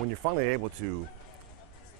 when you're finally able to,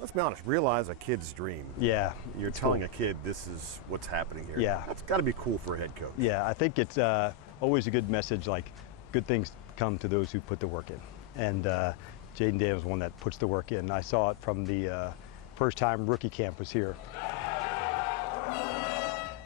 let's be honest, realize a kid's dream. Yeah. You're telling a kid this is what's happening here. Yeah. That's got to be cool for a head coach. Yeah, I think it's always a good message, like good things come to those who put the work in. And Jayden Daniels is one that puts the work in. I saw it from the first time rookie camp was here.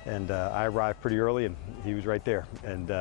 And I arrived pretty early and he was right there. And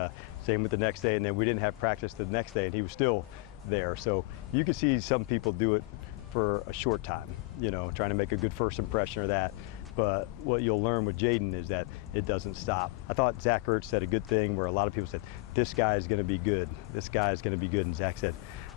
same with the next day, and then we didn't have practice the next day and he was still there. So you can see some people do it for a short time, you know, trying to make a good first impression or that. But what you'll learn with Jayden is that it doesn't stop. I thought Zach Ertz said a good thing where a lot of people said, this guy is going to be good. This guy is going to be good. And Zach said,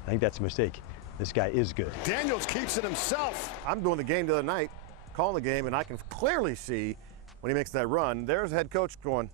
I think that's a mistake. This guy is good. Daniels keeps it himself. I'm doing the game the other night, calling the game, and I can clearly see when he makes that run, there's head coach going,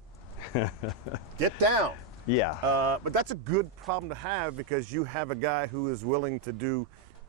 get down. Yeah. But that's a good problem to have because you have a guy who is willing to do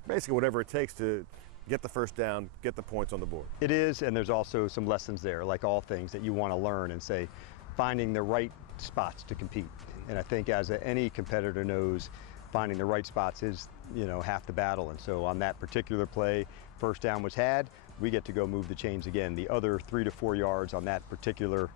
basically whatever it takes to get the first down, get the points on the board. It is, and there's also some lessons there, like all things that you want to learn and say, finding the right spots to compete. And I think as any competitor knows, finding the right spots is, you know, half the battle. And so on that particular play, first down was had, we get to go move the chains again. The other 3 to 4 yards on that particular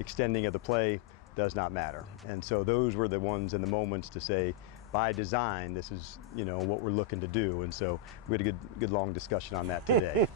extending of the play does not matter. And so those were the ones in the moments to say, by design, this is, you know, what we're looking to do. And so we had a good long discussion on that today.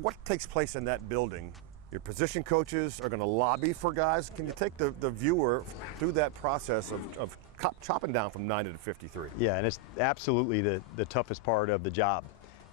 What takes place in that building? Your position coaches are going to lobby for guys. Can you take the viewer through that process of chopping down from 90 to 53? Yeah, and it's absolutely the toughest part of the job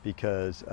because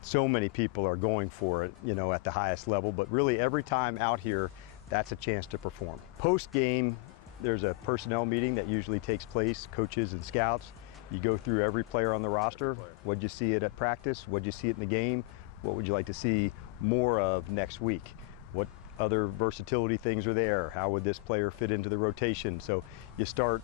so many people are going for it, you know, at the highest level. But really every time out here, that's a chance to perform. Post-game, there's a personnel meeting that usually takes place, coaches and scouts. You go through every player on the roster. What'd you see it at practice? What'd you see it in the game? What would you like to see more of next week? What other versatility things are there? How would this player fit into the rotation? So you start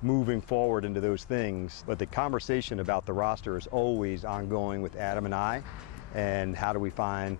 moving forward into those things. But the conversation about the roster is always ongoing with Adam and I. And how do we find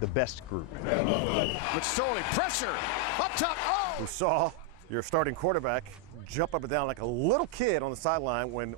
the best group? McSorley, pressure, up top, oh! We saw your starting quarterback jump up and down like a little kid on the sideline when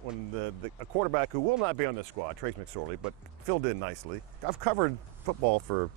a quarterback who will not be on this squad, Trace McSorley, but filled in nicely. I've covered football for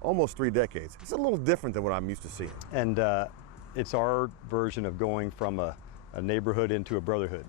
almost 3 decades. It's a little different than what I'm used to seeing. And it's our version of going from a neighborhood into a brotherhood.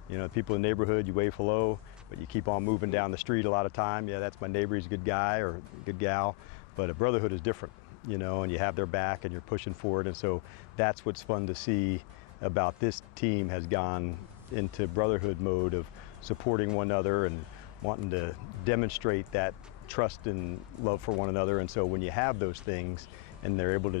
You know, people in the neighborhood, you wave hello, but you keep on moving down the street a lot of time. Yeah, that's my neighbor, he's a good guy or a good gal. But a brotherhood is different, you know, and you have their back and you're pushing forward. And so that's what's fun to see about this team has gone into brotherhood mode of supporting one another and wanting to demonstrate that trust and love for one another. And so when you have those things and they're able to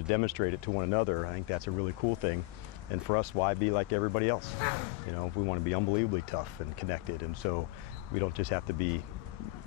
demonstrate it to one another, I think that's a really cool thing. And for us, why be like everybody else? You know, we want to be unbelievably tough and connected. And so we don't just have to be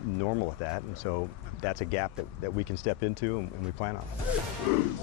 normal at that. And so that's a gap that we can step into and we plan on.